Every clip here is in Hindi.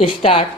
स्टार्ट।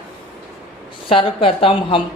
सर्वप्रथम हम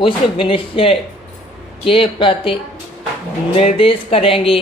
उस विनिश्चय के प्रति निर्देश करेंगे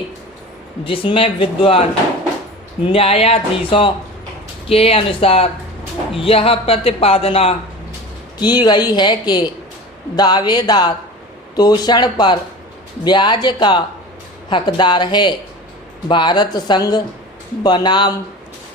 जिसमें विद्वान न्यायाधीशों के अनुसार यह प्रतिपादना की गई है कि दावेदार तोषण पर ब्याज का हकदार है। भारत संघ बनाम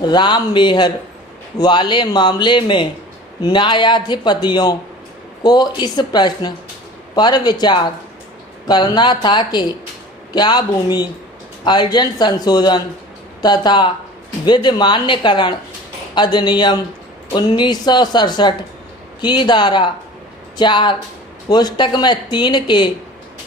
राम मेहर वाले मामले में न्यायाधिपतियों को इस प्रश्न पर विचार करना था कि क्या भूमि अर्जन संशोधन तथा विधिमान्यकरण अधिनियम 1967 की धारा 4 कोष्टक में 3 के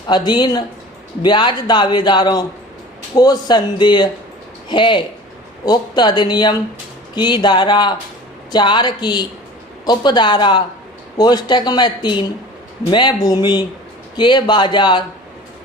अधीन ब्याज दावेदारों को संदेह है। उक्त अधिनियम की धारा 4 की उपधारा कोष्टक में 3 में भूमि के बाजार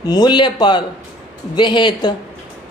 मूल्य पर विहित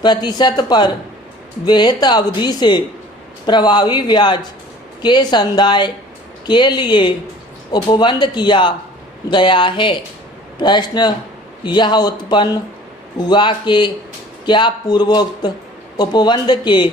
प्रतिशत पर विहित अवधि से प्रभावी ब्याज के संदाय के लिए उपबंध किया गया है। प्रश्न यह उत्पन्न हुआ कि क्या पूर्वोक्त उपबंध के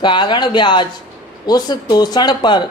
कारण ब्याज उस तोषण पर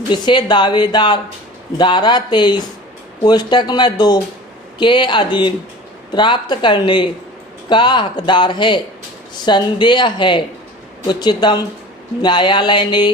जिसे दावेदार धारा 23 कोष्टक में 2 के अधीन प्राप्त करने का हकदार है, संदेह है। उच्चतम न्यायालय ने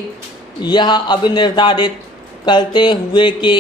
यह अभिनिर्धारित करते हुए कि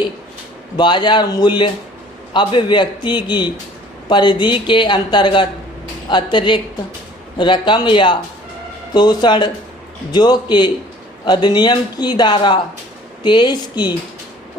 बाजार मूल्य अभिव्यक्ति की परिधि के अंतर्गत अतिरिक्त रकम या तोषण जो कि अधिनियम की धारा 23 की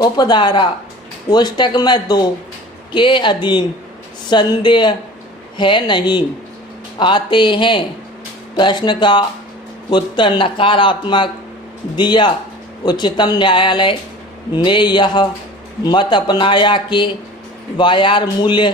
उपधारा कोष्टक में 2 के अधीन संदेह है नहीं आते हैं। प्रश्न का उत्तर नकारात्मक दिया। उच्चतम न्यायालय ने यह मत अपनाया कि बाजार मूल्य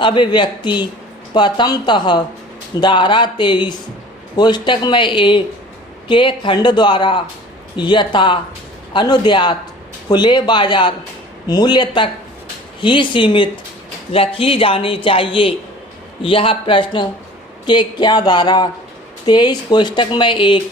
अभिव्यक्ति प्रथमतः धारा 23 कोष्टक में 1 के खंड द्वारा यथा अनुध्यात खुले बाजार मूल्य तक ही सीमित रखी जानी चाहिए। यह प्रश्न के क्या धारा 23 कोष्टक में 1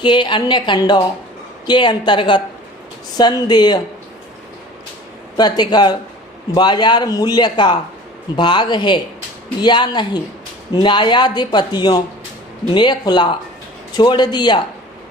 के अन्य खंडों के अंतर्गत संदेह प्रतिकर बाजार मूल्य का भाग है या नहीं, न्यायाधिपतियों ने खुला छोड़ दिया।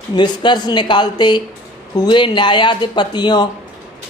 निष्कर्ष निकालते हुए न्यायाधिपतियों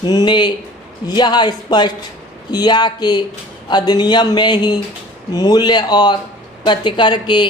ने यह स्पष्ट किया कि अधिनियम में ही मूल्य और प्रतिकर के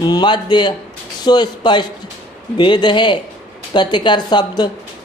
मध्य सुस्पष्ट भेद है। प्रतिकर शब्द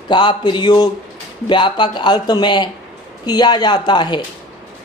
का प्रयोग व्यापक अर्थ में किया जाता है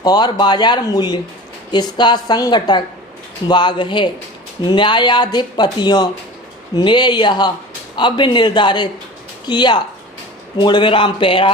और बाजार मूल्य इसका संघटक भाग है। न्यायाधिपतियों ने यह अभिनिर्धारित किया पूर्णविराम पैरा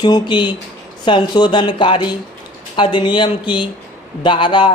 चूँकि संशोधनकारी अधिनियम की धारा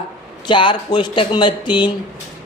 4 कोष्टक में 3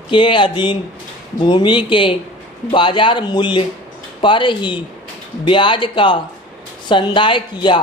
के अधीन भूमि के बाजार मूल्य पर ही ब्याज का संदाय किया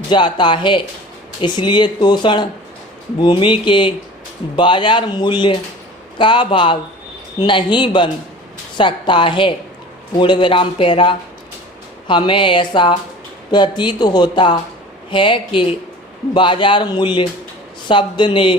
जाता है, इसलिए तोषण भूमि के बाजार मूल्य का भाग नहीं बन सकता है। पूर्णविराम पैरा हमें ऐसा प्रतीत होता है कि बाजार मूल्य शब्द ने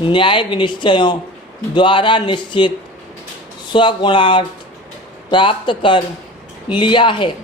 न्याय विनिश्चयों द्वारा निश्चित स्वगुणार्थ प्राप्त कर लिया है।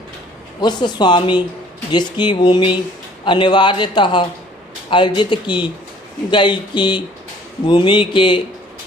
उस स्वामी जिसकी भूमि अनिवार्यतः अर्जित की गई की भूमि के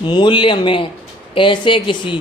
मूल्य में ऐसे किसी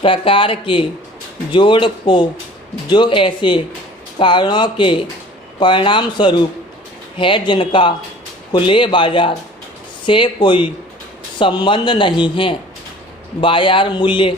प्रकार के जोड़ को जो ऐसे कारणों के परिणाम स्वरूप है जिनका खुले बाजार से कोई संबंध नहीं है, बाजार मूल्य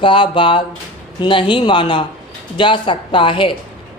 का भाग नहीं माना जा सकता है।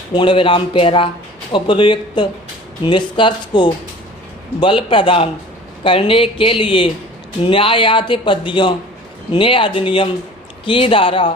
पूर्णविराम पैरा उपयुक्त निष्कर्ष को बल प्रदान करने के लिए न्यायाधिपतियों ने अधिनियम की धारा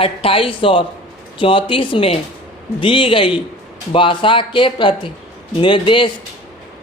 28 और 34 में दी गई भाषा के प्रति निर्देश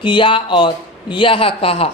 किया और यह कहा